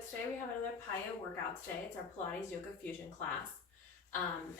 today we have another PiYo workout today. It's our Pilates Yoga Fusion class.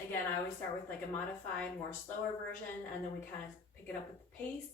Again, I always start with like a modified, more slower version, and then we kind of pick it up with the pace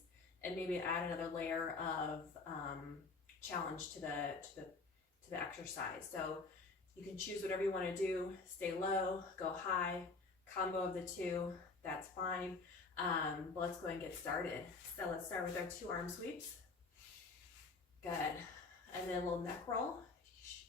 and maybe add another layer of challenge to the exercise. So you can choose whatever you want to do. Stay low, go high, combo of the two, that's fine. But let's go ahead and get started. So let's start with our 2 arm sweeps. Good. And then a little neck roll,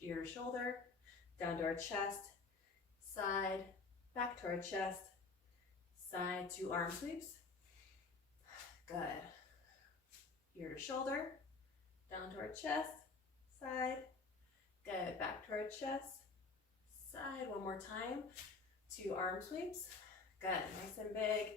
ear to shoulder, down to our chest, side, back to our chest, side, 2 arm sweeps. Good. Ear to shoulder, down to our chest, side, good, back to our chest, side, one more time, 2 arm sweeps. Good, nice and big,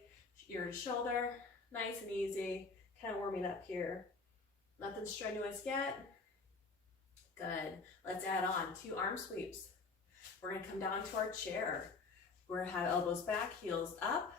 ear to shoulder, nice and easy, kind of warming up here. Nothing strenuous yet. Good. Let's add on 2 arm sweeps. We're going to come down to our chair. We're going to have elbows back, heels up.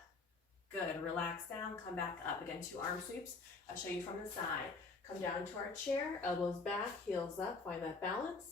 Good. Relax down, come back up. Again, 2 arm sweeps. I'll show you from the side. Come down to our chair, elbows back, heels up. Find that balance.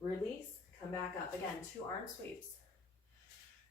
Release, come back up. Again, 2 arm sweeps.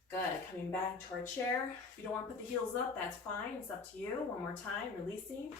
Good. Coming back to our chair. If you don't want to put the heels up, that's fine. It's up to you. One more time. Releasing,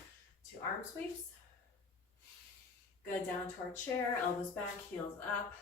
2 arm sweeps. Good, down to our chair, elbows back, heels up,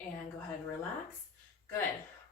and go ahead and relax. Good,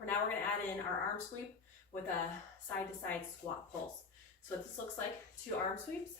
now we're gonna add in our arm sweep with a side to side squat pulse. So what this looks like, 2 arm sweeps.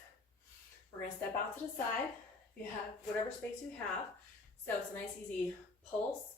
We're gonna step out to the side, if you have whatever space you have. So it's a nice easy pulse,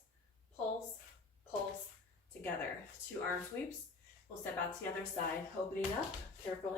pulse, pulse together. 2 arm sweeps. We'll step out to the other side, opening up, careful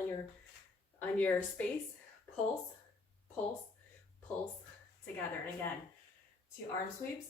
on your space, pulse, pulse, pulse together. And again, 2 arm sweeps.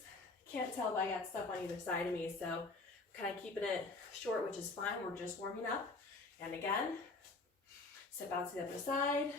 Can't tell if I got stuff on either side of me, so kind of keeping it short, which is fine. We're just warming up. And again, step out to the other side.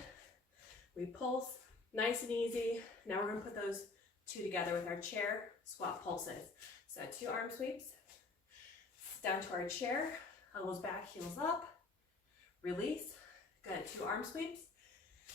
We pulse, nice and easy. Now we're going to put those 2 together with our chair squat pulses. So 2 arm sweeps, down to our chair, elbows back, heels up, release. Good, 2 arm sweeps.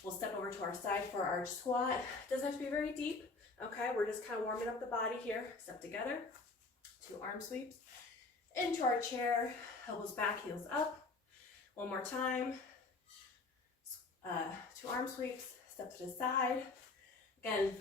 We'll step over to our side for our arch squat. Doesn't have to be very deep. Okay, we're just kind of warming up the body here. Step together, 2 arm sweeps. Into our chair, elbows back, heels up. One more time. 2 arm sweeps, step to the side. Again,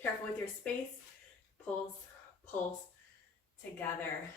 careful with your space. Pulse, pulse together.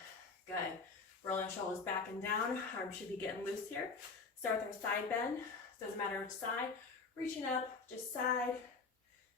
Good. Rolling shoulders back and down. Arms should be getting loose here. Start with our side bend. Doesn't matter which side. Reaching up, just side,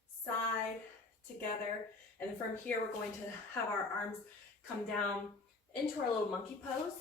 side, together. And then from here, we're going to have our arms come down into our little monkey pose.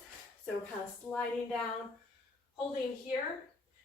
So we're kind of sliding down, holding here,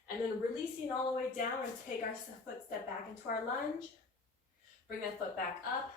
and then releasing all the way down and take our foot step back into our lunge. Bring that foot back up,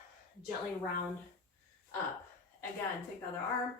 gently round up. Again, take the other arm,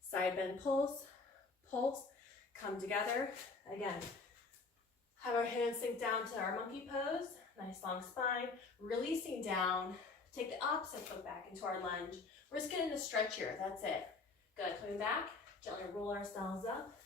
side bend, pulse, pulse, come together. Again, have our hands sink down to our monkey pose, nice long spine, releasing down, take the opposite foot back into our lunge. We're just getting a stretch here, that's it. Good, coming back, gently roll ourselves up.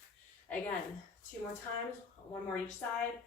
Again, 2 more times, 1 more each side,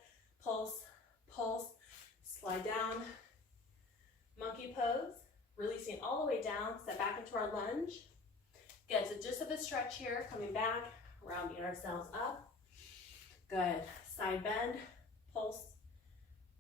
pulse, pulse, slide down, monkey pose, releasing all the way down, step back into our lunge. Good, so just a bit stretch here, coming back, rounding ourselves up. Good, side bend, pulse,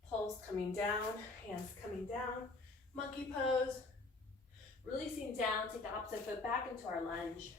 pulse coming down, hands coming down, monkey pose, releasing down, take the opposite foot back into our lunge.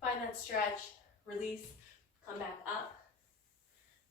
Find that stretch, release, come back up.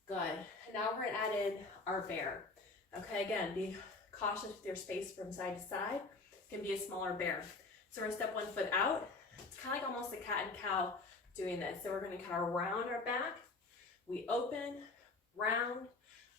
Good, and now we're gonna add in our bear. Okay, again, be cautious with your space from side to side. It can be a smaller bear. So we're gonna step 1 foot out. It's kind of like almost a cat and cow doing this. So we're gonna kind of round our back. We open, round,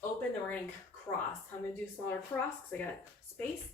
open, then we're going to cross. I'm going to do a smaller cross because I got space.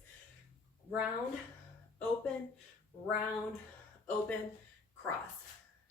Round, open, round, open, cross.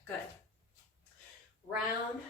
Good. Round,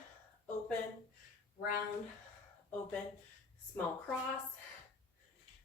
open, round, open, small cross.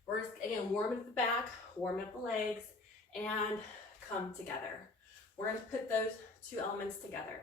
We're just, again, warming up the back, warming up the legs, and come together. We're going to put those 2 elements together.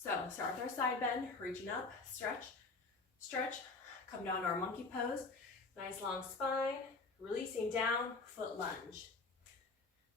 So start with our side bend, reaching up, stretch, stretch, come down to our monkey pose, nice long spine, releasing down, foot lunge.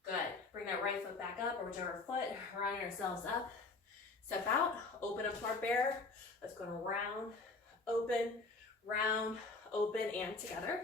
Good. Bring that right foot back up, or whichever foot, rounding ourselves up. Step out, open up to our bear. Let's go to round, open, and together.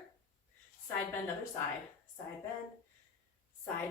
Side bend, other side. Side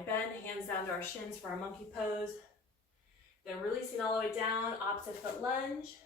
bend, hands down to our shins for our monkey pose. Then releasing all the way down, opposite foot lunge.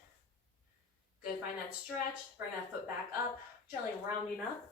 Good, find that stretch, bring that foot back up, gently rounding up.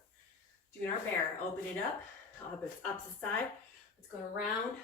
Doing our bear, open it up, opposite side. Let's go to round,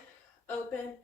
open,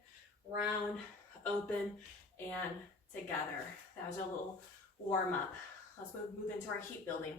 and together. That was a little warm up. Let's move into our heat building.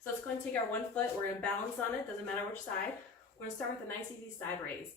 So let's go and take our one foot, we're gonna balance on it, doesn't matter which side. We're gonna start with a nice easy side raise.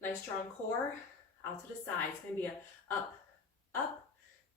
Nice strong core, out to the side. It's gonna be a up,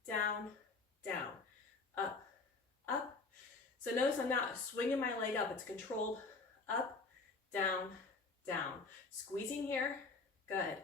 down, up. So notice I'm not swinging my leg up, it's controlled up, down. Squeezing here, good.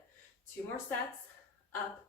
2 more sets, up,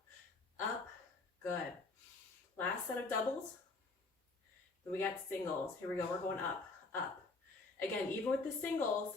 good. Last set of doubles. Then we got singles. Here we go, we're going up. Again, even with the singles,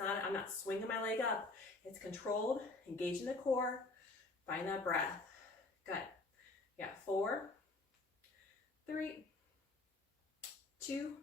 I'm not swinging my leg up. It's controlled, engaging the core, find that breath. Good. Yeah, 4, 3, 2.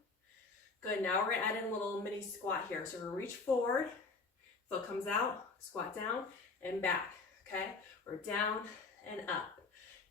Good, now we're gonna add in a little mini squat here. So we're gonna reach forward, foot comes out, squat down and back, okay? We're down and up.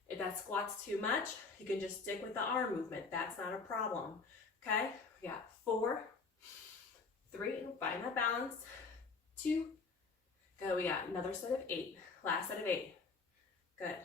If that squat's too much, you can just stick with the arm movement. That's not a problem, okay? We got 4, 3, find that balance, 2, good, we got another set of 8, last set of 8, good,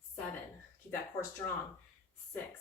7, keep that core strong, 6,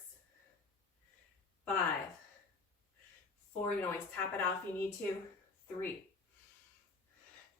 5, 4, you can always tap it out if you need to, 3,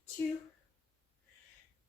2,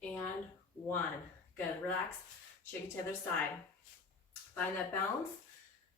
and 1, good, relax, shake it to the other side, find that balance,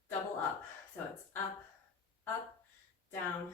double up, so it's up, down.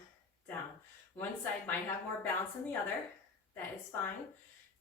One side might have more balance than the other, that is fine,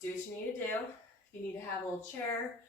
do what you need to do. If you need to have a little chair,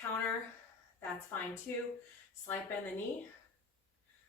counter, that's fine too. Slight bend the knee,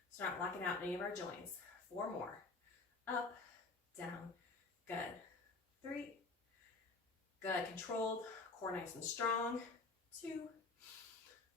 so not locking out any of our joints. 4 more, up, down, good, 3, good, controlled, core nice and strong, 2,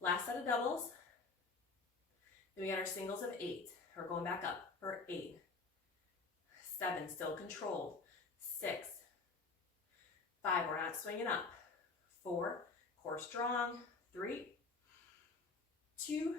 last set of doubles, then we got our singles of 8, we're going back up for 8, 7, still controlled, 6, 5, we're not swinging up, 4, core strong, 3, 2,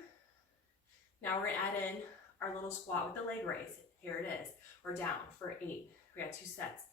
now we're gonna add in our little squat with the leg raise. Here it is, we're down for 8, we got 2 sets,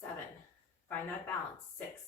7, find that balance, 6,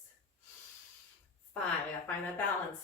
5, I gotta find that balance,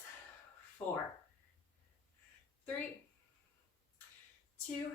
4, 3, 2,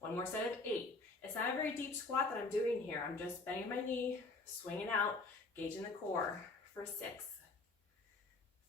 one more set of 8. It's not a very deep squat that I'm doing here. I'm just bending my knee, swinging out, gauging the core for 6,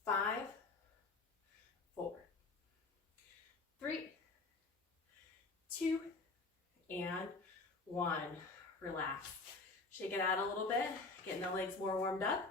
5, 4, 3, 2, and 1. Relax. Shake it out a little bit, getting the legs more warmed up.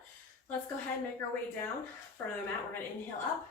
Let's go ahead and make our way down. For another mat, we're going to inhale up.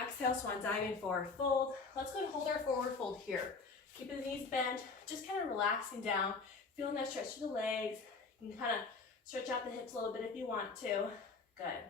Exhale, swan diving, forward fold. Let's go and hold our forward fold here. Keeping the knees bent, just kind of relaxing down, feeling that stretch to the legs. You can kind of stretch out the hips a little bit if you want to. Good.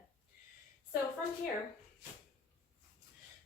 So from here,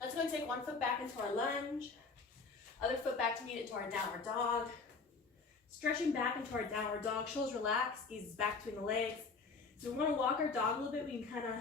let's go and take one foot back into our lunge, other foot back to meet it to our downward dog. Stretching back into our downward dog, shoulders relaxed, eases back between the legs. So we want to walk our dog a little bit. We can kind of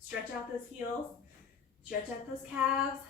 stretch out those heels, stretch out those calves,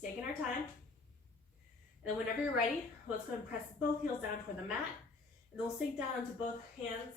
taking our time. And then whenever you're ready, let's go and press both heels down toward the mat, and then we'll sink down into both hands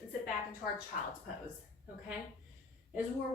and sit back into our child's pose, okay? This is where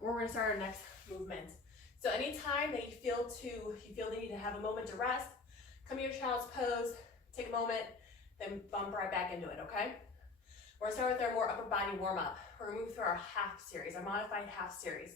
we're gonna start our next movement. So anytime that you feel the need to have a moment to rest, come to your child's pose, take a moment, then bump right back into it, okay? We're gonna start with our more upper body warm up. We're gonna move through our half series, our modified half series.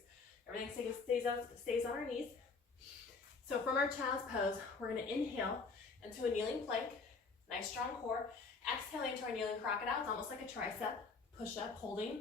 Everything stays on our knees. So from our child's pose, we're gonna inhale into a kneeling plank, nice strong core. Exhaling into our kneeling crocodile, it's almost like a tricep. Push up, holding,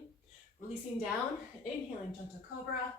releasing down, inhaling gentle cobra.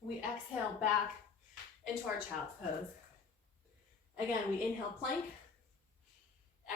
We exhale back into our child's pose. Again, we inhale plank,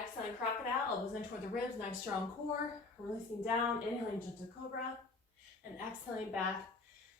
Exhaling crocodile, elbows in toward the ribs, nice strong core. Releasing down, inhaling gentle cobra, and exhaling back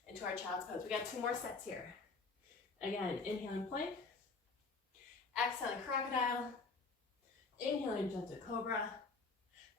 into our child's pose. We got 2 more sets here. Again, inhaling plank, exhaling crocodile, inhaling gentle cobra,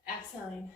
exhaling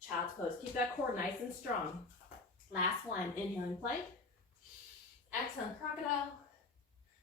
child's pose. Keep that core nice and strong. Last one, inhaling plank, exhaling crocodile,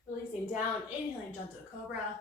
releasing down, inhaling gentle cobra,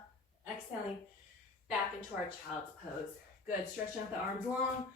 exhaling back into our child's pose. Good, stretching out the arms long,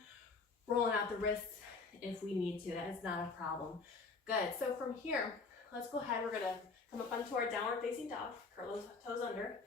rolling out the wrists if we need to. That is not a problem. Good, so from here, let's go ahead. We're gonna come up onto our downward facing dog, curl those toes under.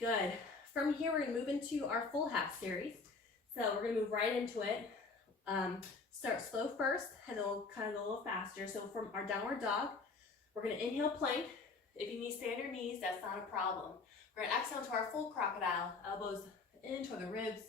Good. From here, we're gonna move into our full half series. So we're gonna move right into it. Start slow first, and then we'll kind of go a little faster. So from our downward dog, we're gonna inhale plank. If you need to stay on your knees, that's not a problem. We're gonna exhale to our full crocodile, elbows in toward the ribs.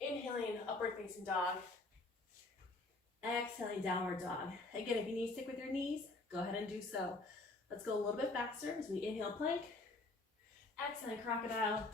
Inhaling upward facing dog. Exhaling downward dog. Again, if you need to stick with your knees, go ahead and do so. Let's go a little bit faster as we inhale plank. Exhaling crocodile.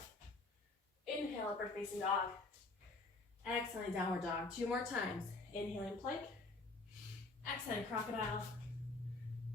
Inhale upward facing dog. Exhaling downward dog. 2 more times. Inhaling plank. Exhaling crocodile.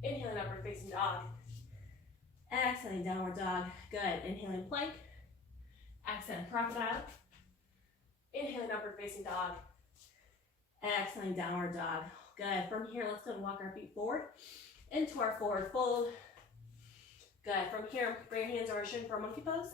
Inhaling upward facing dog. Exhaling downward dog. Good. Inhaling plank. Exhaling crocodile. Inhaling upward facing dog. Exhaling downward dog. Good. From here, let's go and walk our feet forward into our forward fold. Good. From here, bring your hands over our shin for a monkey pose.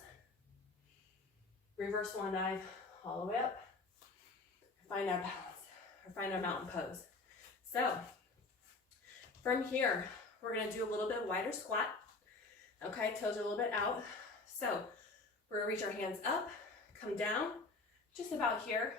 Reverse swan dive all the way up. Find our balance, or find our mountain pose. So, from here, we're gonna do a little bit wider squat. Okay, toes are a little bit out. So, we're gonna reach our hands up, come down, just about here,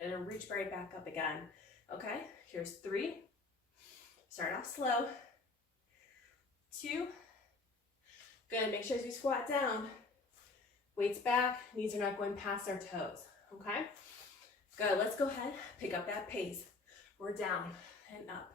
and then reach right back up again. Okay, here's 3. Start off slow. 2. Good, make sure as we squat down, weights back, knees are not going past our toes, okay? Good, let's go ahead, pick up that pace. We're down and up.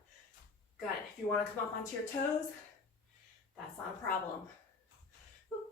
Good, if you wanna come up onto your toes, that's not a problem.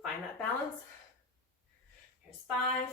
Find that balance. Here's 5,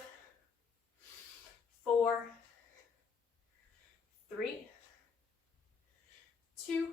4, 3, 2.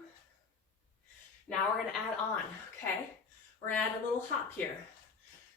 Now we're gonna add on, okay? We're gonna add a little hop here.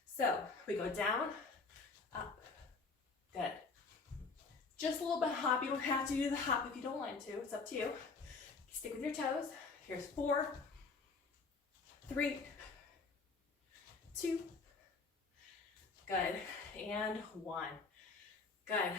So we go down, up, good. Just a little bit of hop. You don't have to do the hop if you don't want to. It's up to you. Stick with your toes. Here's 4, 3, 2, good, and 1. Good.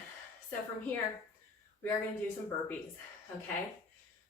So from here, we are going to do some burpees, okay?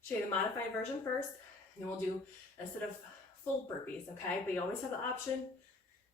Show you the modified version first, and then we'll do a set of full burpees, okay? But you always have the option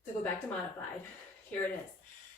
to go back to modified. Here it is.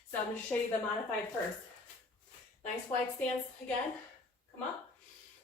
So I'm going to show you the modified first. Nice wide stance again. Come up,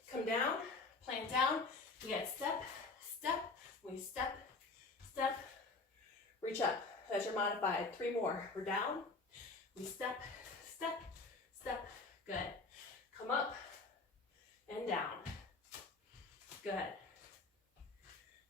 come down, plant down. We get step, step, we step, step, reach up. That's your modified. 3 more. We're down, we step, step, step. Good. Come up and down. Good.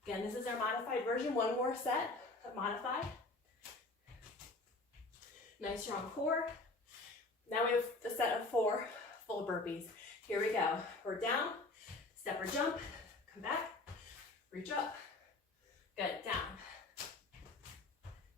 Again, this is our modified version. 1 more set of modified. Nice strong core. Now we have the set of 4 full burpees. Here we go. We're down, step or jump, come back, reach up. Good, down.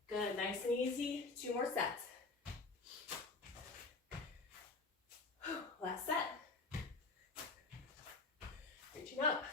Good, nice and easy. 2 more sets. Last set. Reaching up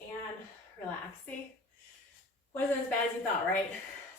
and relax. See, wasn't as bad as you thought, right?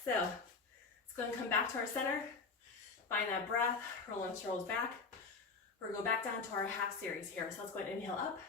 So let's go and come back to our center. Find that breath, roll and rolls back. We're gonna go back down to our half series here. So let's go ahead and inhale up.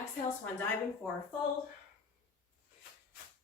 Exhale, swan diving, forward fold.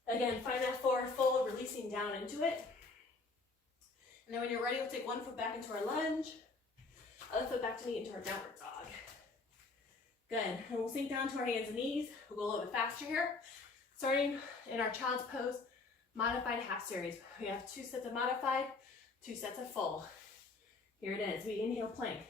Again, find that forward fold, releasing down into it. And then when you're ready, we'll take 1 foot back into our lunge, other foot back to knee into our downward dog. Good, and we'll sink down to our hands and knees. We'll go a little bit faster here. Starting in our child's pose, modified half series. We have 2 sets of modified, 2 sets of full. Here it is. We inhale plank.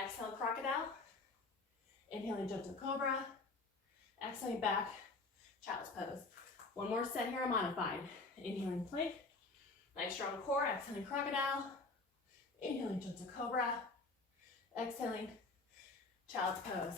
Exhale crocodile. Inhaling gentle cobra. Exhaling back, child's pose. 1 more set here, modified. Inhaling plank. Nice strong core. Exhaling crocodile. Inhaling jump to cobra. Exhaling child's pose.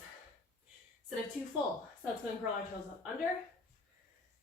Instead of two full. So let's go and curl our toes up under.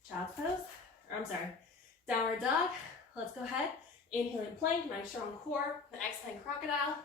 Child's pose. Or I'm sorry. Downward dog. Let's go ahead. Inhaling plank. Nice strong core. Exhaling crocodile.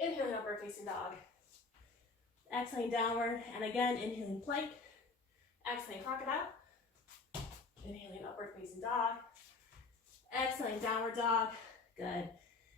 Inhaling upward facing dog. Exhaling downward. And again, inhaling plank. Exhaling crocodile. Inhaling upward facing dog. Exhaling downward dog. Good.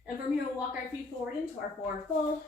And from here, we'll walk our feet forward into our forward fold.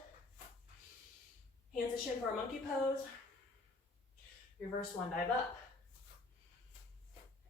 Hands to shin for our monkey pose. Reverse one, dive up.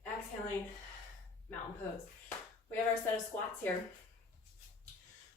Exhaling, mountain pose. We have our set of squats here.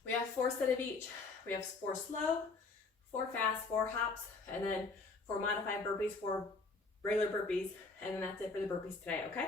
We have 4 sets of each. We have 4 slow, 4 fast, 4 hops, and then 4 modified burpees, 4 regular burpees, and then that's it for the burpees today, okay?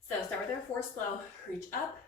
So start with our 4 slow, reach up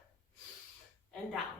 and down.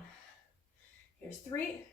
Here's 3,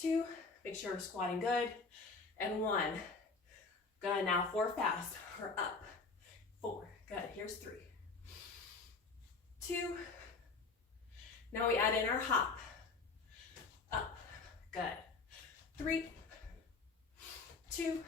2, make sure we're squatting good, and 1. Good, now 4 fast, we're up, 4, good, here's 3, 2, now we add in our hop, up, good, 3, 2,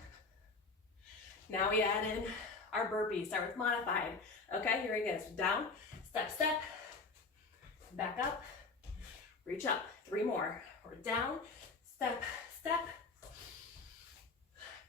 now we add in our burpees, start with modified, okay, here we go, so down, step, step, back up, reach up, 3 more, we're down, step, step,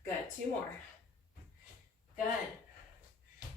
good, 2 more, good,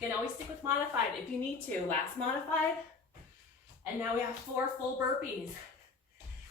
you can always stick with modified if you need to, last modified, and now we have 4 full burpees,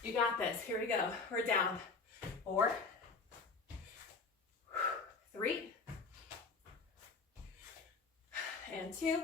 you got this, here we go, we're down, 4, 3, and 2,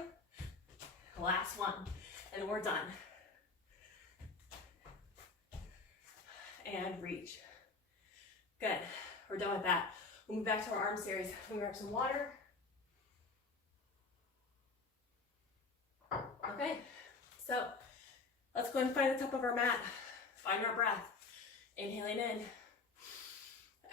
last one, and we're done. And reach. Good, we're done with that. We'll move back to our arm series. We'll grab some water. Okay, so let's go and find the top of our mat. Find our breath. Inhaling in.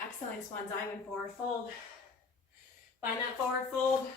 Exhaling, swan dive, forward fold. Find that forward fold.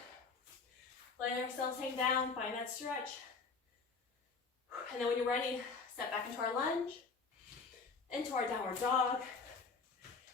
Letting ourselves hang down, find that stretch. And then when you're ready, step back into our lunge, into our downward dog.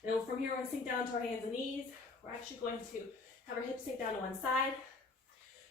And then from here, we're going to sink down to our hands and knees. We're actually going to have our hips sink down to one side.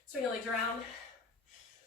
Swing the legs around.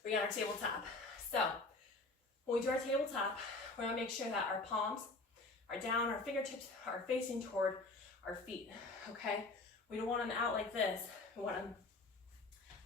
We got our tabletop. So when we do our tabletop, we're going to make sure that our palms are down, our fingertips are facing toward our feet, okay? We don't want them out like this. We want them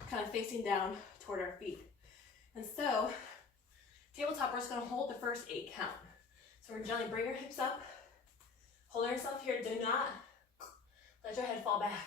kind of facing down toward our feet. And so, tabletop, we're just going to hold the first 8 count. So we're gently bring our hips up, hold ourselves here, do not let your head fall back,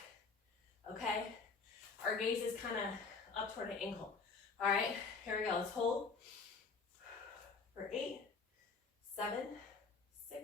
okay? Our gaze is kind of up toward an ankle. All right, here we go, let's hold for 8, 7, 6,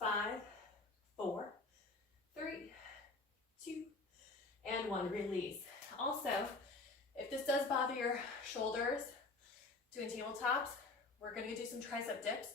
5, 4, 3, 2, and 1, release. Also, if this does bother your shoulders doing tabletops, we're gonna do some tricep dips.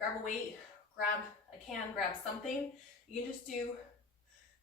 Grab a weight, grab a can, grab something. You can just do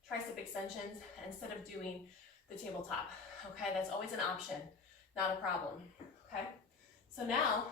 tricep extensions instead of doing the tabletop, okay? That's always an option, not a problem, okay? So now,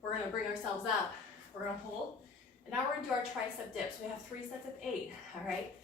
we're gonna bring ourselves up. We're gonna hold, and now we're gonna do our tricep dips. We have 3 sets of 8, all right?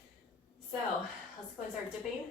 So, let's go and start dipping.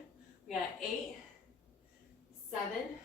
We got 8, 7,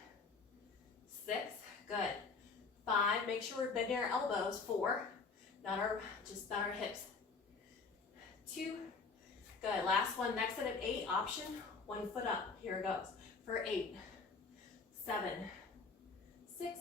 6, good. 5, make sure we're bending our elbows. 4, not our hips. 2, good. Last one, next set of 8, option, 1 foot up. Here it goes. For 8, 7, 6,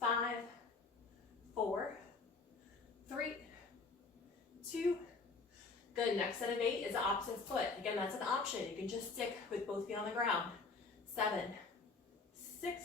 5, 4, 3, 2, good. Next set of 8 is the opposite foot. Again, that's an option. You can just stick with both feet on the ground. 7, 6,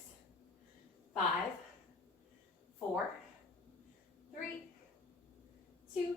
5, 4, 3, 2,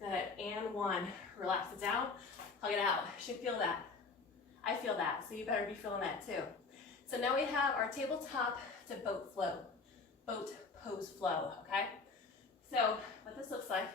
good. And 1. Relax it down. Hug it out. Should feel that. I feel that, so you better be feeling that too. So now we have our tabletop to boat flow. Boat pose flow, okay? So what this looks like,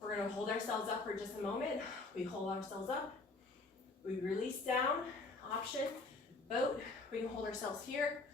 we're gonna hold ourselves up for just a moment. We hold ourselves up. We release down, option, boat. We can hold ourselves here.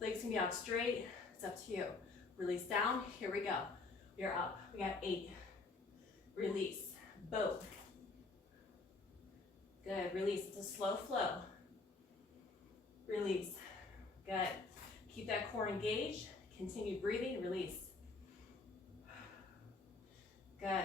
Legs can be out straight. It's up to you. Release down. Here we go. You're up. We got 8. Release. Boat. Good. Release. It's a slow flow. Release. Good. Keep that core engaged. Continue breathing. Release. Good.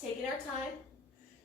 Taking our time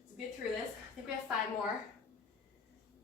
to get through this. I think we have 5 more.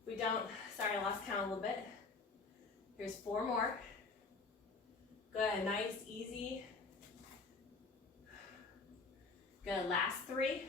If we don't, sorry, I lost count a little bit. Here's 4 more. Good. Nice, easy. Good. Last 3.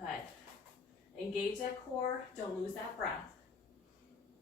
Good. Engage that core. Don't lose that breath.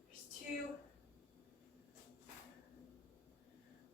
There's 2.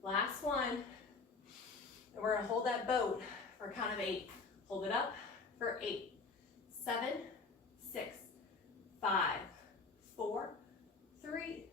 Last 1. And we're going to hold that boat for a count of 8. Hold it up for 8, 7, 6, 5, 4, 3,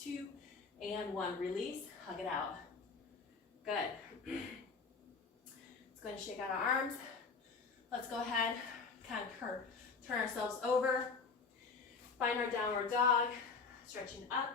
2, and 1. Release. Hug it out. Good. Let's go ahead and shake out our arms. Let's go ahead, kind of turn ourselves over. Find our downward dog, stretching up.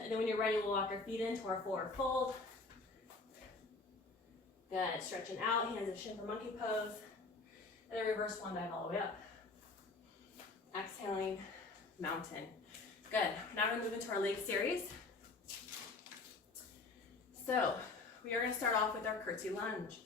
And then when you're ready, we'll walk our feet into our forward fold. Good. Stretching out, hands in shin for monkey pose. And then reverse one dive all the way up. Exhaling, mountain. Good. Now we're going to move into our leg series. So we are going to start off with our curtsy lunge.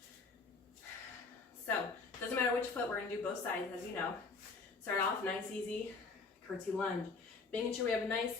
So it doesn't matter which foot, we're going to do both sides, as you know. Start off nice, easy, curtsy lunge. Making sure we have a nice,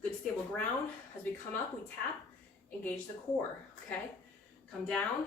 good stable ground. As we come up, we tap, engage the core, okay? Come down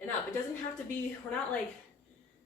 and up. It doesn't have to be, we're not like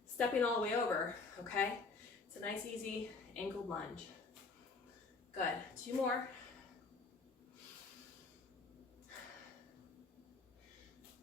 stepping all the way over, okay? It's a nice, easy ankle lunge. Good. 2 more.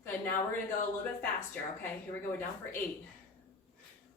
Good. Now we're going to go a little bit faster, okay? Here we go. We're down for 8.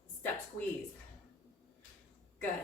Step squeeze. Good.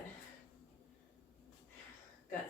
Good.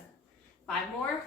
5 more.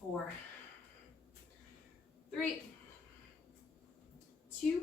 4. 3. 2.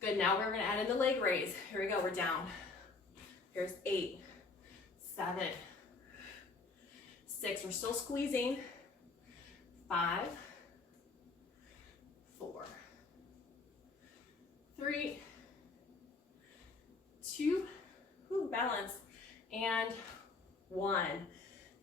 Good. Now we're going to add in the leg raise. Here we go. We're down. Here's 8. 7. 6. We're still squeezing. 5. 4. 3. 2. Ooh, balance. And 1.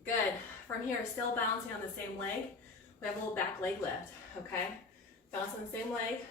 Good. From here, still balancing on the same leg. We have a little back leg lift, okay? Balance on the same leg.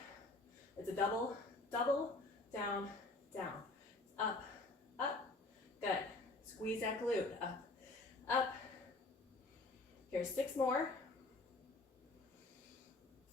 It's a double, double, down, down. Up, up. Good. Squeeze that glute. Up, up. Here's 6 more.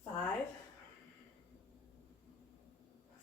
5.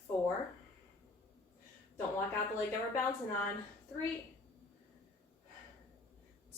4. Don't walk out the leg that we're bouncing on. 3.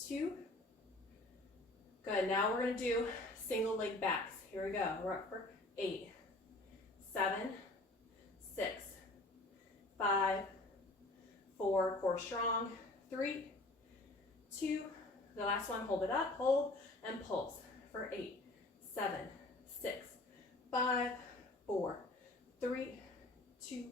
2. Good. Now we're going to do single leg backs. Here we go. We're up for 8, 7, 6, 5, 4, core strong, 3, 2, the last one, hold it up, hold, and pulse for 8, 7, 6, 5, 4, 3, 2,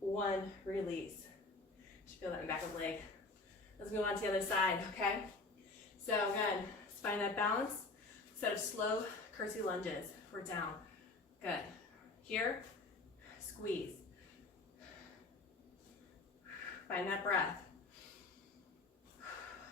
1, release. Should feel that in the back of the leg. Let's move on to the other side, okay? So again, let's find that balance. Set of slow curtsy lunges. We're down. Good. Here, squeeze. Find that breath.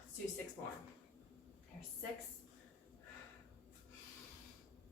Let's do 6 more. There's 6,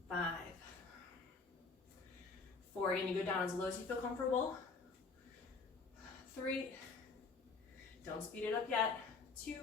5, 4. Again, you go down as low as you feel comfortable. 3. Don't speed it up yet. 2.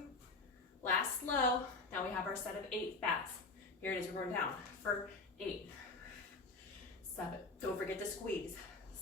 Last slow. Now we have our set of 8 fast. Here it is, we're going down for 8, 7, don't forget to squeeze,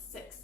6,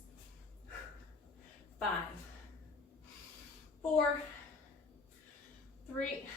5, 4, 3,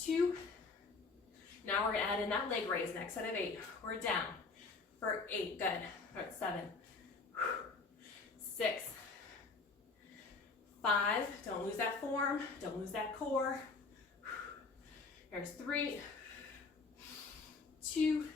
2, now we're going to add in that leg raise, next set of 8, we're down for 8, good, all right, 7, 6, 5, don't lose that form, don't lose that core, here's 3, 2,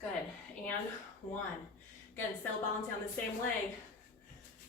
good, and 1. Again, still balancing on the same leg.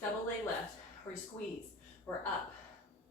double leg lift, where we squeeze. We're up,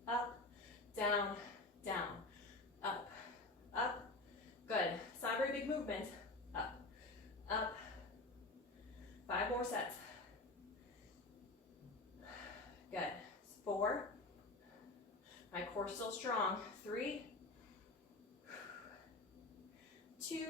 up, down, down, up, up. Good. It's not a very big movement. Up, up. 5 more sets. Good. 4. My core's still strong. 3, 2.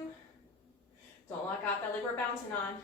Don't lock out that leg we're bouncing on.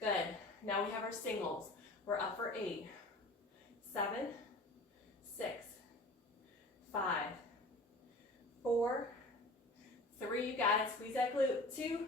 Good. Now we have our singles. We're up for 8, 7, 6, 5, 4, 3. You got it. Squeeze that glute. 2.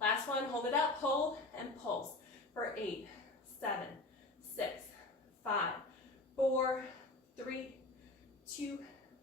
Last one. Hold it up. Hold and pulse for 8, 7, 6, 5, 4, 3, 2,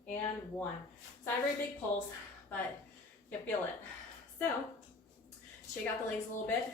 and 1. It's not a very big pulse, but you feel it. So, shake out the legs a little bit.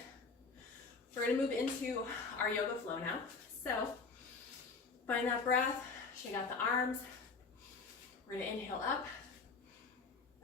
We're going to move into our yoga flow now. So, find that breath, shake out the arms. We're going to inhale up.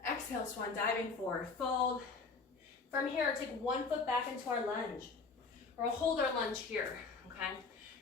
Exhale, swan diving forward, fold. From here, take 1 foot back into our lunge. Or we'll hold our lunge here, okay?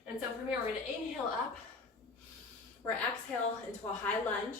And so from here, we're going to inhale up. We're going to exhale into a high lunge.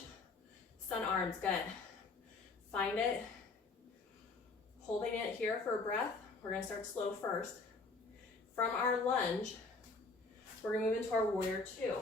Sun arms, good. Find it. Holding it here for a breath. We're going to start slow first. From our lunge, we're going to move into our warrior 2.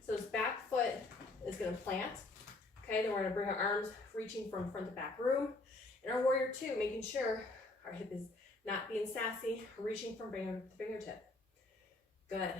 So this back foot is going to plant. Okay, then we're going to bring our arms reaching from front to back room. In our warrior 2, making sure our hip is not being sassy, reaching from fingertip to fingertip. Good.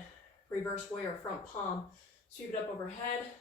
Reverse warrior, front palm. Sweep it up overhead.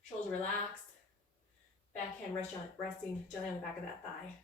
Shoulders relaxed. Backhand resting gently on the back of that thigh.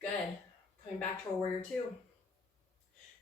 Good. Coming back to our warrior 2.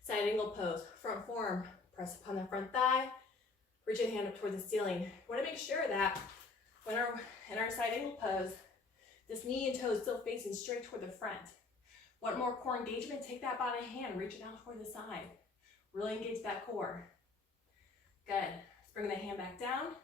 Side angle pose. Front forearm. Press upon the front thigh. Reach a hand up toward the ceiling. You want to make sure that when in our side angle pose, this knee and toe is still facing straight toward the front. Want more core engagement? Take that body hand, reach it out toward the side. Really engage that core. Good. Let's bring the hand back down.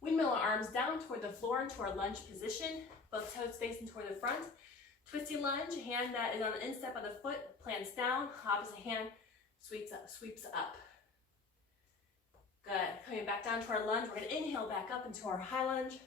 Windmill arms down toward the floor into our lunge position. Both toes facing toward the front. Twisty lunge, hand that is on the instep of the foot, plants down. Opposite hand sweeps up. Good. Coming back down to our lunge. We're going to inhale back up into our high lunge.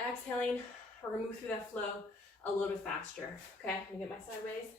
Exhaling, we're going to move through that flow a little bit faster. Okay, let me get my sideways.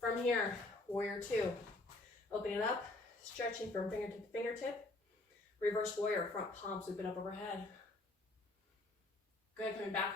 From here, warrior 2. Open it up, stretching from fingertip to fingertip. Reverse warrior, front palm, sweep it up overhead. Good, coming back,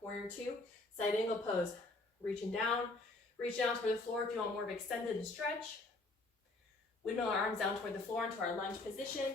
warrior 2. Side angle pose, reaching down. Reach down toward the floor if you want more of extended stretch. Windmill arms down toward the floor into our lunge position.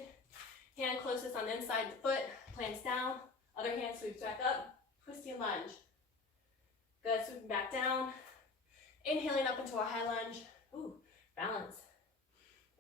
Hand closest on the inside of the foot, plants down. Other hand sweeps back up, twisting lunge. Good, sweeping back down. Inhaling up into a high lunge. Ooh, balance.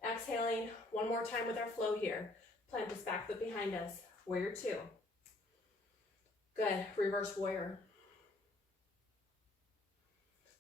Exhaling, one more time with our flow here. Plant this back foot behind us. Warrior 2. Good, reverse warrior.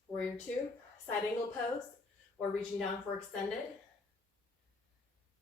Warrior 2, side angle pose, or reaching down for extended.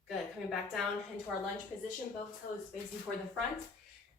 Good, coming back down into our lunge position, both toes facing toward the front.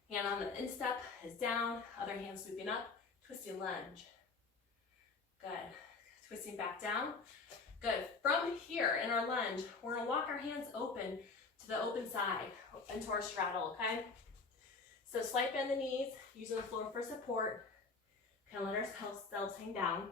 Hand on the instep is down, other hand sweeping up, twisting lunge. Good, twisting back down. Good, from here in our lunge, we're gonna walk our hands open to the open side, into our straddle, okay? So slight bend the knees, using the floor for support. Kind of let ourselves hang down.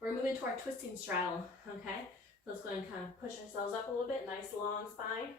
We're moving to our twisting straddle, okay? So let's go ahead and kind of push ourselves up a little bit, nice long spine.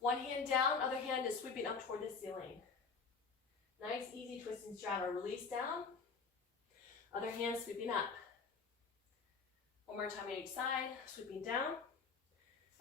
One hand down, other hand is sweeping up toward the ceiling. Nice, easy twisting straddle. Release down, other hand sweeping up. One more time on each side, sweeping down,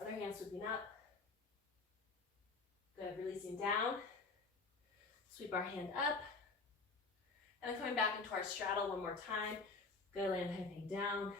other hand sweeping up. Good, releasing down, sweep our hand up, and then coming back into our straddle one more time. Good, land hang down.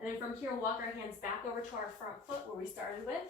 And then from here, walk our hands back over to our front foot where we started with.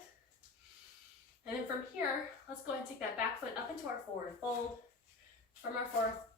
And then from here, let's go ahead and take that back foot up into our forward fold. From our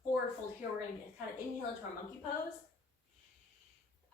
forward fold here, we're going to kind of inhale into our monkey pose.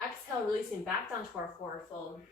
Exhale, releasing back down to our forward fold.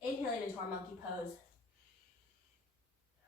Inhaling into our monkey pose.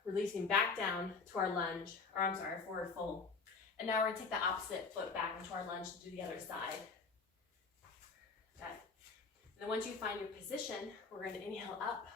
Releasing back down to our lunge, or I'm sorry, forward fold. And now we're going to take the opposite foot back into our lunge to do the other side. Okay. And then once you find your position, we're going to inhale up,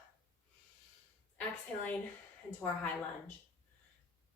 exhaling into our high lunge.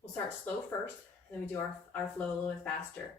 We'll start slow first, and then we do our flow a little bit faster.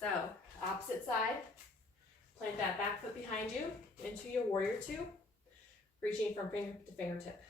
So, opposite side, plant that back foot behind you into your warrior two, reaching from fingertip to fingertip.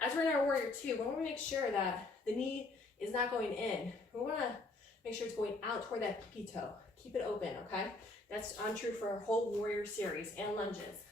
As we're in our warrior two, we want to make sure that the knee is not going in. We want to make sure it's going out toward that pinky toe. Keep it open, okay? That's true for our whole warrior series and lunges.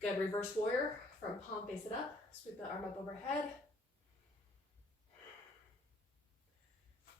Good, reverse warrior from palm face it up, sweep the arm up overhead.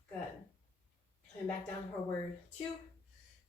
Good. Coming back down to our warrior two,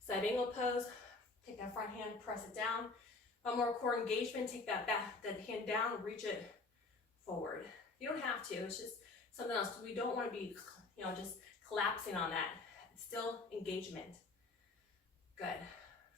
side angle pose. Take that front hand, press it down. One more core engagement, take that hand down, reach it forward. You don't have to, it's just something else. We don't want to be, just collapsing on that. It's still engagement. Good.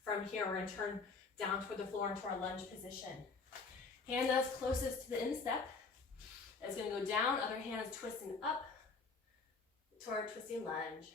From here, we're going to turn down toward the floor into our lunge position. Hand that's closest to the instep is going to go down. Other hand is twisting up toward twisting lunge.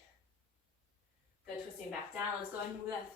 Good, twisting back down. Let's go ahead and move that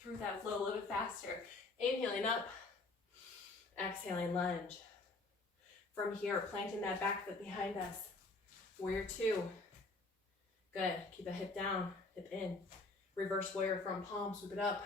through that flow a little bit faster. Inhaling up, exhaling lunge. From here, planting that back foot behind us. Warrior two. Good, keep the hip down, hip in. Reverse warrior from palm, sweep it up.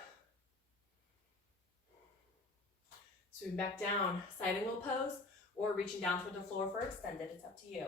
Sweep back down, side angle pose, or reaching down toward the floor for extended, it's up to you.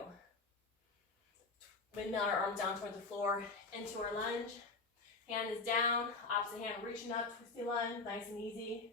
Windmill our arms down toward the floor, into our lunge. Hand is down, opposite hand reaching up, twisting lunge, nice and easy.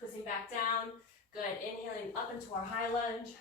Twisting back down, good, inhaling up into our high lunge.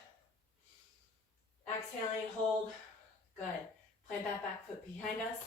Exhaling, hold, good. Plant that back foot behind us.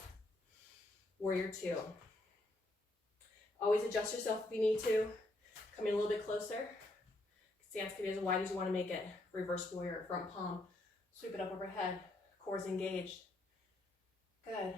Warrior two. Always adjust yourself if you need to. Come in a little bit closer. Stance can be as wide as you want to make it. Reverse warrior, front palm. Sweep it up overhead. Core is engaged. Good.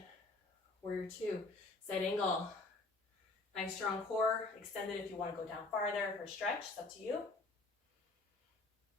Warrior two. Side angle. Nice strong core. Extend it if you want to go down farther for a stretch. It's up to you.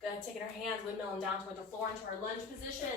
Good. Taking our hands, windmilling down toward the floor into our lunge position.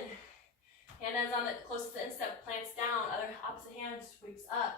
Hand is on the closest to the instep, plants down. Other opposite hand sweeps up.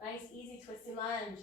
Nice, easy twisting lunge.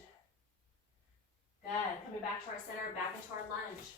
Good. Coming back to our center, back into our lunge.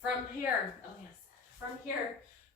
From here,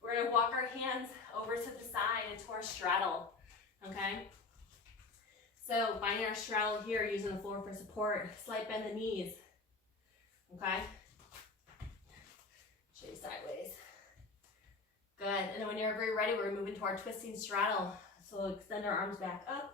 we're going to walk our hands over to the side into our straddle. Okay? So, finding our straddle here, using the floor for support. Slight bend the knees. Okay? Show you sideways. Good, and then when you're very ready, we're moving to our twisting straddle. So we'll extend our arms back up,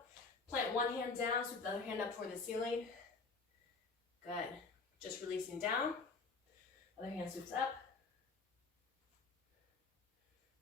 plant one hand down, sweep the other hand up toward the ceiling. Good, just releasing down. Other hand sweeps up.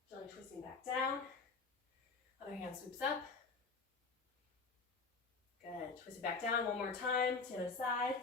Gently twisting back down. Other hand sweeps up. Good, twist it back down one more time to the other side.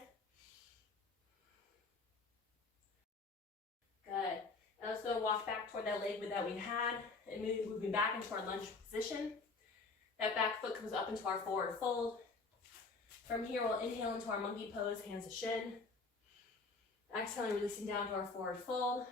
Good. Now let's go and walk back toward that leg that we had and moving back into our lunge position. That back foot comes up into our forward fold. From here, we'll inhale into our monkey pose, hands to shin. Exhaling, releasing down to our forward fold.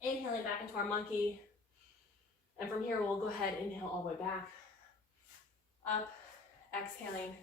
Inhaling back into our monkey. And from here, we'll go ahead and inhale all the way back. Up, exhaling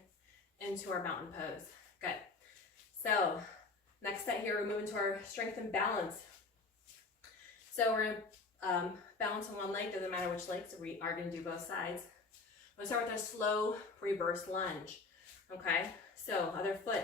into our mountain pose. Good. So, next set here, we're moving to our strength and balance. So we're going to balance on one leg, doesn't matter which leg, so we are going to do both sides. We'll start with a slow reverse lunge, okay? So other foot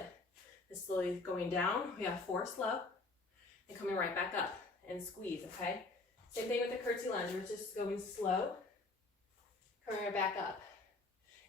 is slowly going down. We have 4 slow, and coming right back up and squeeze, okay? Same thing with the curtsy lunge, we're just going slow, coming right back up.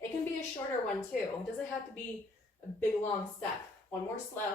It can be a shorter one too. It doesn't have to be a big long step. One more slow.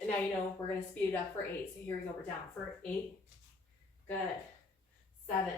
And now you know we're going to speed it up for 8. So here we go, we're down for 8. Good. 7.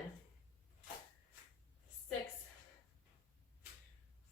6.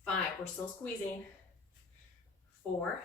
5. We're still squeezing. 4.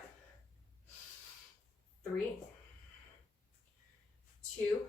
3. 2.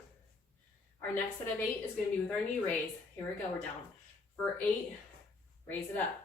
Our next set of 8 is going to be with our knee raise. Here we go, we're down for 8. Raise it up.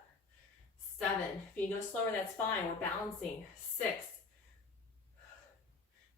7. If you go slower, that's fine. We're balancing. 6.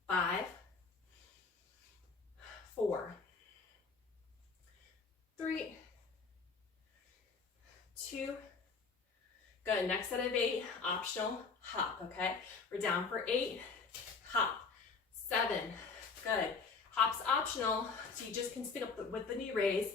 5, 4, 3, 2, Good, next set of 8, optional hop, okay? We're down for 8, hop, 7, good. Hop's optional, so you just can stick up with the knee raise.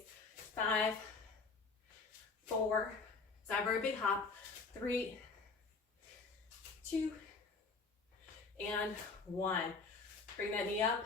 5, 4, it's not a very big hop, 3, 2, and 1. Bring that knee up,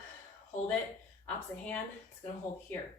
hold it, opposite hand, it's gonna hold here.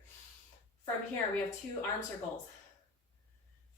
From here, we have 2 arm circles.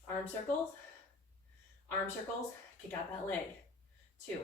Arm circles, arm circles, kick out that leg. 2.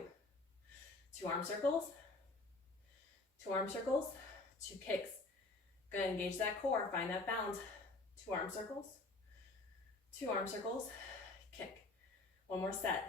2 arm circles, 2 arm circles, 2 kicks. Good, engage that core, find that balance. 2 arm circles, 2 arm circles, kick. One more set.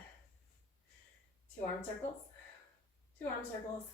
2 arm circles, 2 arm circles,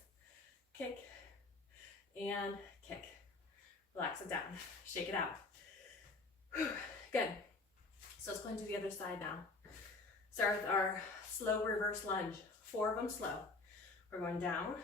kick, and kick. Relax it down, shake it out. Whew. Good. So let's go into the other side now. Start with our slow reverse lunge. 4 of them slow. We're going down.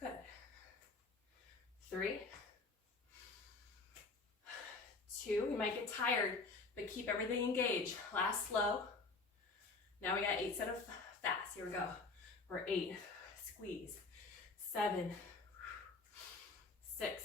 Good. 3, 2. You might get tired, but keep everything engaged. Last slow. Now we got 8 set of fast. Here we go. We're 8. Squeeze. 7, 6,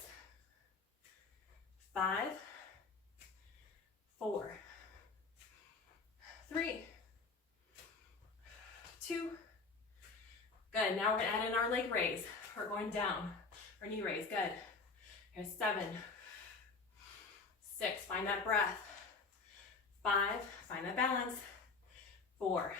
5, 4, 3, 2. Good. Now we're going to add in our leg raise. We're going down. Our knee raise. Good. Here's 7, 6. Find that breath. 5. Find that balance. 4,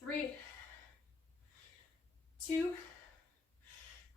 3, 2.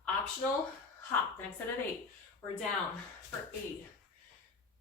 Optional hop. Next set of 8. We're down for 8.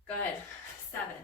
Good. 7,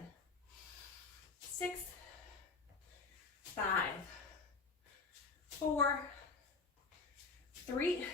6, 5, 4, 3,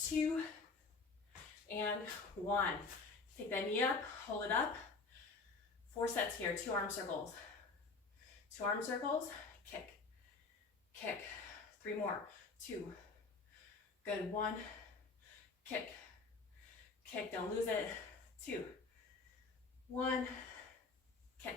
2, and 1. Take that knee up, hold it up. 4 sets here. 2 arm circles. 2 arm circles, kick, kick. 3 more. 2. Good. 1, kick, kick. Don't lose it. 2, 1, kick.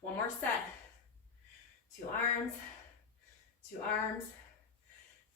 One more set. 2 arms, 2 arms,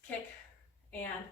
kick, and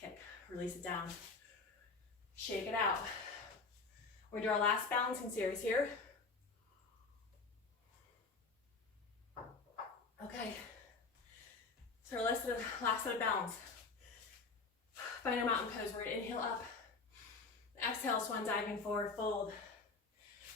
kick. Release it down. Shake it out. We're gonna do our last balancing series here. Okay. So our last set of balance. Find our mountain pose. We're gonna inhale up. Exhale, swan diving forward, fold.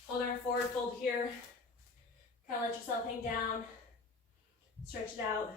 Hold our forward fold here. Kind of let yourself hang down. Stretch it out.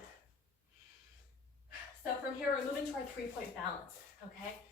So from here, we're moving to our 3-point balance, okay?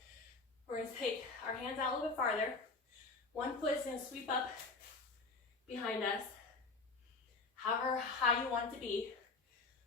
We're gonna take our hands out a little bit farther. One foot is gonna sweep up behind us, however high you want it to be.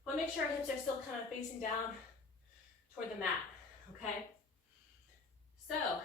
But make sure our hips are still kind of facing down toward the mat, okay? So,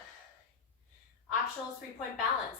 optional 3-point balance.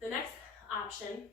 The next option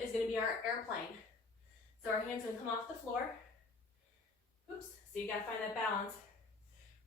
is going to be our airplane. So our hands are going to come off the floor. Oops, so you got to find that balance.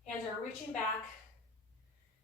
Hands are reaching back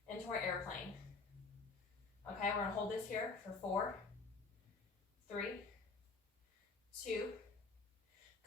into our airplane. Okay, we're going to hold this here for 4, 3, 2.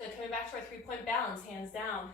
Good, coming back to our 3-point balance, hands down.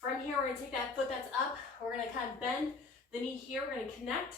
From here, we're going to take that foot that's up. We're going to kind of bend the knee here. We're going to connect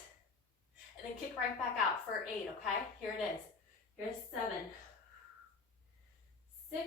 and then kick right back out for 8, okay? Here it is. Here's 7, 6,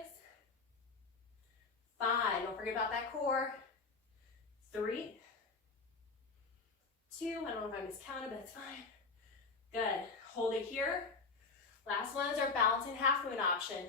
5. Don't forget about that core. 3, 2. I don't know if I miscounted, but it's fine. Good. Hold it here. Last one is our balancing half moon option.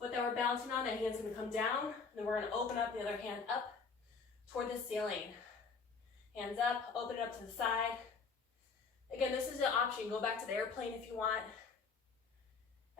Foot that we're balancing on, that hand's going to come down. Then we're going to open up the other hand up toward the ceiling. Hands up, open it up to the side. Again, this is an option. You can go back to the airplane if you want.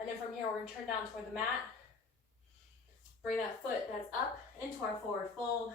And then from here, we're going to turn down toward the mat. Bring that foot that's up into our forward fold.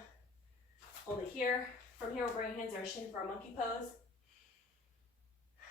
Hold it here. From here, we'll bring hands to our shin for our monkey pose.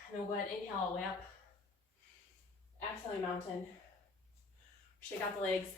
And then we'll go ahead and inhale all the way up. Exhale, mountain. Shake out the legs.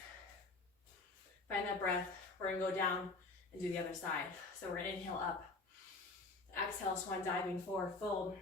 Find that breath. We're going to go down and do the other side. So we're going to inhale up. Exhale, swan diving forward fold.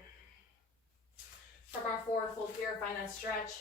From our forward fold here, find that stretch.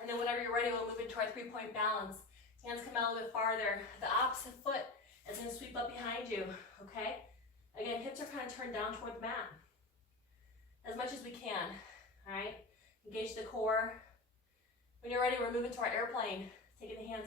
And then whenever you're ready, we'll move into our 3-point balance. Hands come out a little bit farther. The opposite foot is going to sweep up behind you, okay? Again, hips are kind of turned down toward the mat as much as we can, all right? Engage the core. When you're ready, we're moving to our airplane. Taking the hands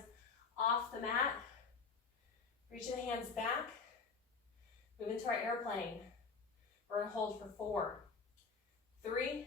off the mat, reaching the hands back, move into our airplane. We're gonna hold for 4, 3,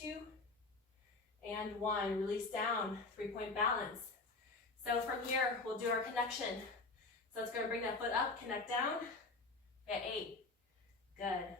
2, and 1. Release down, 3-point balance. So from here, we'll do our connection. So it's gonna bring that foot up, connect down. At 8, good.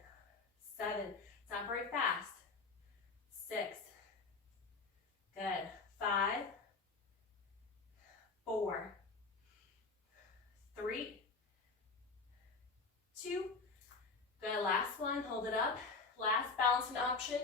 7, it's not very fast. 6, good. 5, 4, 3, 2, good. Last one, hold it up. Last balancing option,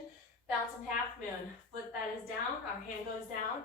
balancing half moon. Foot that is down, our hand goes down.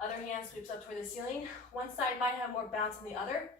Other hand sweeps up toward the ceiling. One side might have more bounce than the other.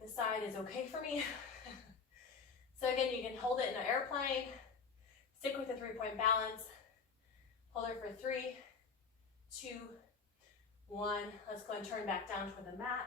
This side is okay for me. So again, you can hold it in an airplane, stick with the 3-point balance, hold it for 3, 2, 1. Let's go and turn back down toward the mat.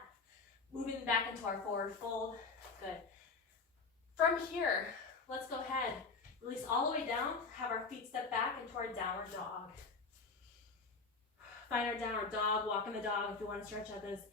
Moving back into our forward fold, good. From here, let's go ahead, release all the way down, have our feet step back into our downward dog. Find our downward dog, walk in the dog. If you want to stretch out those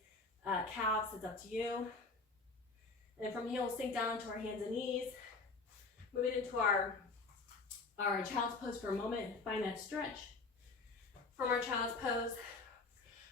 calves, it's up to you. And from here, we'll sink down into our hands and knees. Moving into our child's pose for a moment, find that stretch. From our child's pose,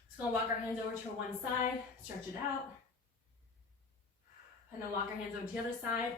just gonna walk our hands over to one side, stretch it out. And then walk our hands over to the other side.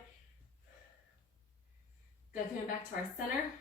Good, coming back to our center.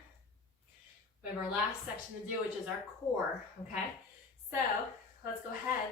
We have our last section to do, which is our core, okay? So let's go ahead,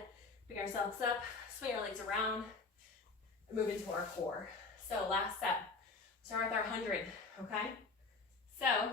pick ourselves up, swing our legs around, and move into our core. So last set, start with our 100, okay? So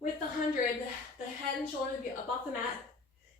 with the 100, the head and shoulders will be up off the mat,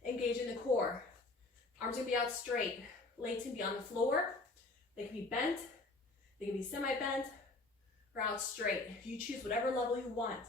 engaging the core. Arms can be out straight, legs can be on the floor, they can be bent, they can be semi-bent, or out straight. You choose whatever level you want.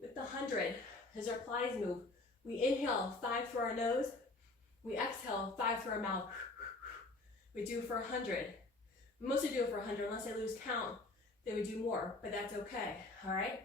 With the 100, as our Pilates move, we inhale 5 through our nose, we exhale 5 through our mouth. We do for 100. We mostly do it for 100 unless I lose count, then we do more, but that's okay, all right?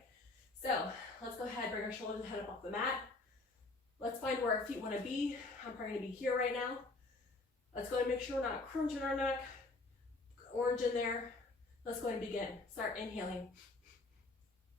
So let's go ahead, bring our shoulders and head up off the mat. Let's find where our feet want to be. I'm probably going to be here right now. Let's go ahead and make sure we're not crunching our neck. Orange in there. Let's go ahead and begin. Start inhaling.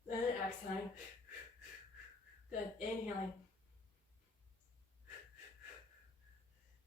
Then exhaling. Good, inhaling.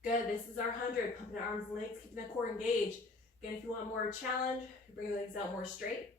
Good, this is our 100. Pumping our arms and legs, keeping the core engaged. Again, if you want more challenge, you bring your legs out more straight.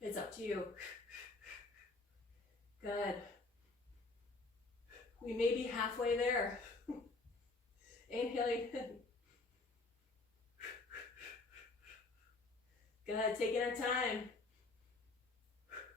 It's up to you. Good. We may be halfway there. Inhaling. Good, taking our time.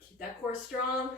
Keep that core strong.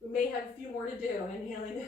We may have a few more to do. Inhaling.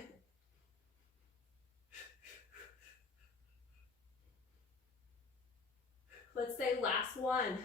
Let's say last one.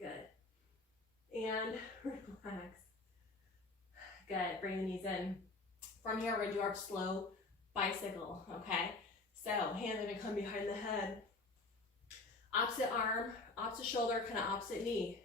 Good. And relax. Good, bring the knees in. From here, we're gonna do our slow bicycle, okay? So hands are gonna come behind the head. Opposite arm, opposite shoulder, kind of opposite knee.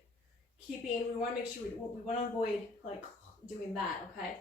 We wanna make sure we wanna avoid like doing that, okay?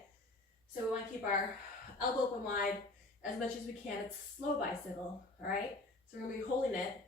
So we wanna keep our elbow open wide as much as we can. It's a slow bicycle, all right? So we're gonna be holding it,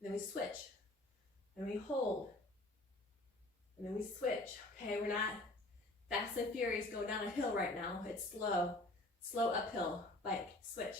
and then we switch, and we hold, and then we switch. Okay, we're not fast and furious going down a hill right now. It's slow uphill bike, switch.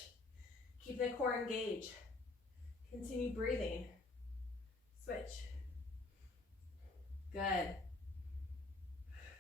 Keep the core engaged. Continue breathing. Switch. Good.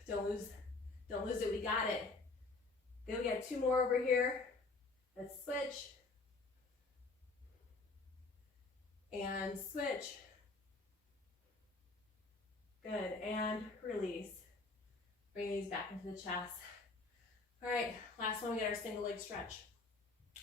Don't lose it, we got it. Then we got 2 more over here. Let's switch. And switch. Good, and release. Bring these back into the chest. All right, last one, we got our single leg stretch.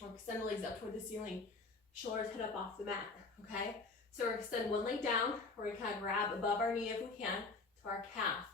We'll extend the legs up toward the ceiling. Shoulders head up off the mat, okay? So we're gonna extend one leg down. We're gonna kind of grab above our knee if we can to our calf.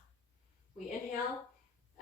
We inhale,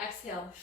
exhale,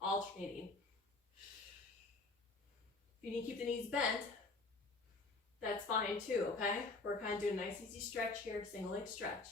alternating. If you need to keep the knees bent, that's fine too, okay? We're kind of doing a nice easy stretch here, single leg stretch.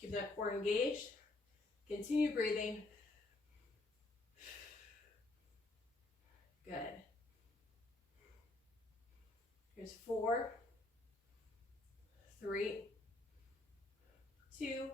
Keep that core engaged. Continue breathing. Good. Here's 4, 3, 2,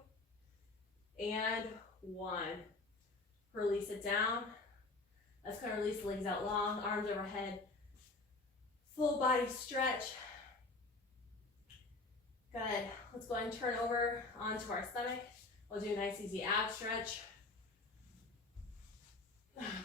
and 1. Release it down. Let's kind of release the legs out long, arms overhead. Full body stretch. Good. Let's go ahead and turn over onto our stomach. We'll do a nice easy ab stretch.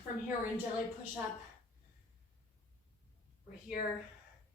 From here, we're going to gently push up. We're here.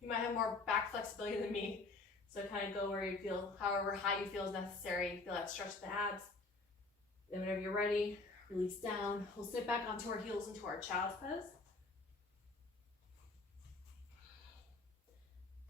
You might have more back flexibility than me, so kind of go where you feel, however high you feel is necessary. Feel that stretch the abs. Then whenever you're ready, release down. We'll sit back onto our heels into our child's pose.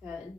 Good.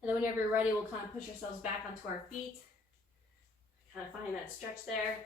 And then whenever you're ready, we'll kind of push ourselves back onto our feet. Kind of find that stretch there.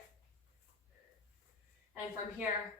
And from here,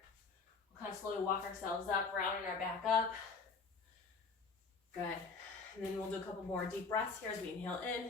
we'll kind of slowly walk ourselves up, rounding our back up. Good. And then we'll do a couple more deep breaths here as we inhale in.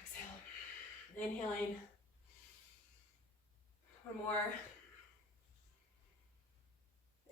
Exhale. Inhaling. One more.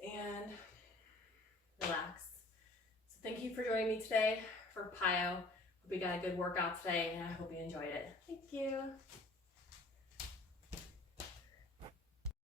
And relax. So thank you for joining me today for PiYo. Hope you got a good workout today, and I hope you enjoyed it. Thank you.